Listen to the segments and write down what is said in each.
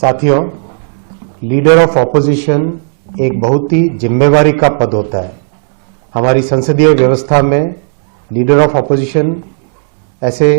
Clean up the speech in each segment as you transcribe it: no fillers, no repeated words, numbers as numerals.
साथियों, leader of opposition एक बहुत ही जिम्मेवारी का पद होता है। हमारी संसदीय व्यवस्था में लीडर ऑफ ऑपोजिशन ऐसे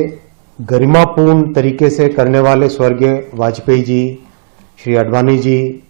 गरिमापूर्ण तरीके से करने वाले स्वर्गीय वाजपेयी जी, श्री अडवाणी जी,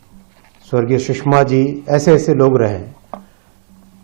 स्वर्गीय सुषमा जी, ऐसे ऐसे लोग रहे हैं।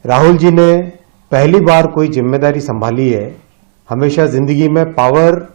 राहुल जी ने पहली बार कोई जिम्मेदारी संभाली है। हमेशा जिंदगी में पावर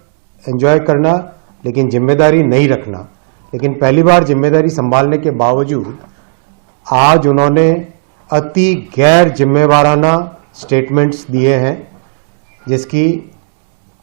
एंजॉय करना लेकिन जिम्मेदारी नहीं रखना, लेकिन पहली बार जिम्मेदारी संभालने के बावजूद आज उन्होंने अति गैर जिम्मेवाराना स्टेटमेंट्स दिए हैं, जिसकी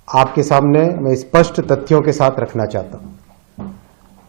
आपके सामने मैं स्पष्ट तथ्यों के साथ रखना चाहता हूं।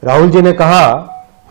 राहुल जी ने कहा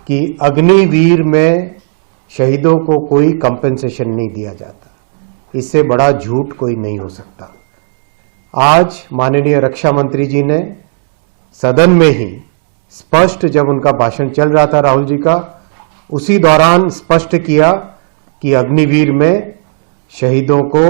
कि अग्निवीर में शहीदों को कोई कंपेंसेशन नहीं दिया जाता। इससे बड़ा झूठ कोई नहीं हो सकता। आज माननीय रक्षा मंत्री जी ने सदन में ही स्पष्ट, जब उनका भाषण चल रहा था राहुल जी का, उसी दौरान स्पष्ट किया कि अग्निवीर में शहीदों को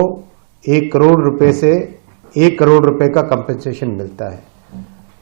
1 करोड़ रुपए से 1 करोड़ रुपए का कंपेंसेशन मिलता है।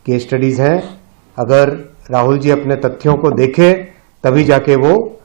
केस स्टडीज हैं, अगर राहुल जी अपने तथ्यों को देखें तभी जाके वो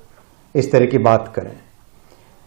इस तरह की बात करें।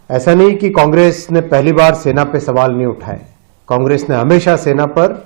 ऐसा नहीं कि कांग्रेस ने पहली बार सेना पे सवाल नहीं उठाए। कांग्रेस ने हमेशा सेना पर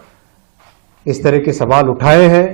इस तरह के सवाल उठाए हैं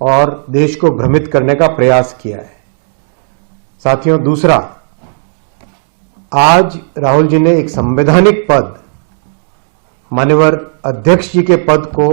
और देश को भ्रमित करने का प्रयास किया है। साथियों, दूसरा, आज राहुल जी ने एक संवैधानिक पद, माननीय अध्यक्ष जी के पद को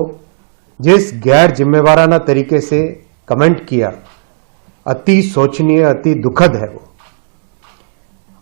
जिस गैर जिम्मेवाराना तरीके से कमेंट किया, अति शोचनीय, अति दुखद है वो।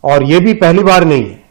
और ये भी पहली बार नहीं है।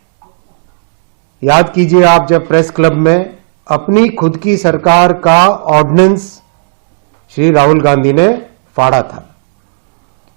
याद कीजिए, आप जब प्रेस क्लब में अपनी खुद की सरकार का ऑर्डिनेंस श्री राहुल गांधी ने फाड़ा था।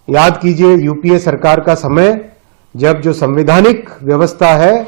याद कीजिए यूपीए सरकार का समय, जब जो संवैधानिक व्यवस्था है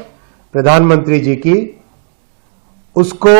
प्रधानमंत्री जी की, उसको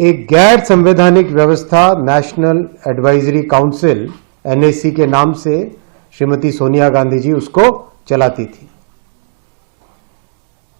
एक गैर संवैधानिक व्यवस्था नेशनल एडवाइजरी काउंसिल एनएसी के नाम से श्रीमती सोनिया गांधी जी उसको चलाती थी।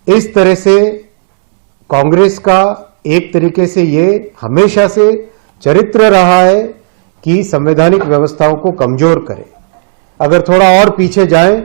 इस तरह से कांग्रेस का एक तरीके से ये हमेशा से चरित्र रहा है कि संवैधानिक व्यवस्थाओं को कमजोर करे। अगर थोड़ा और पीछे जाएं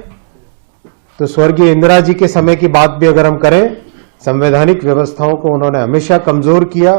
तो स्वर्गीय इंदिरा जी के समय की बात भी अगर हम करें, संवैधानिक व्यवस्थाओं को उन्होंने हमेशा कमजोर किया।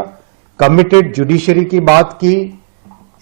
कमिटेड जुडिशरी की बात की।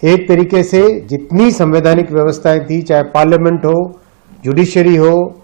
एक तरीके से जितनी संवैधानिक व्यवस्थाएं थी, चाहे पार्लियामेंट हो, जुडिशरी हो,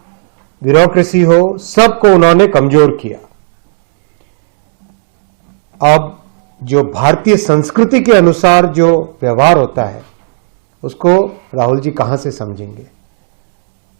ब्यूरोक्रेसी हो, सबको उन्होंने कमजोर किया। अब जो भारतीय संस्कृति के अनुसार जो व्यवहार होता है, उसको राहुल जी कहां से समझेंगे?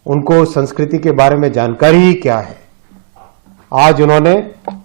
उनको संस्कृति के बारे में जानकारी ही क्या है? आज उन्होंने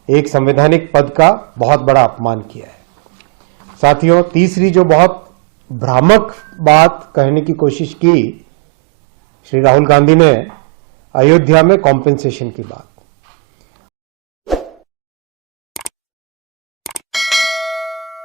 एक संवैधानिक पद का बहुत बड़ा अपमान किया है। साथियों, तीसरी जो बहुत भ्रामक बात कहने की कोशिश की श्री राहुल गांधी ने, अयोध्या में कॉम्पेंसेशन की बात।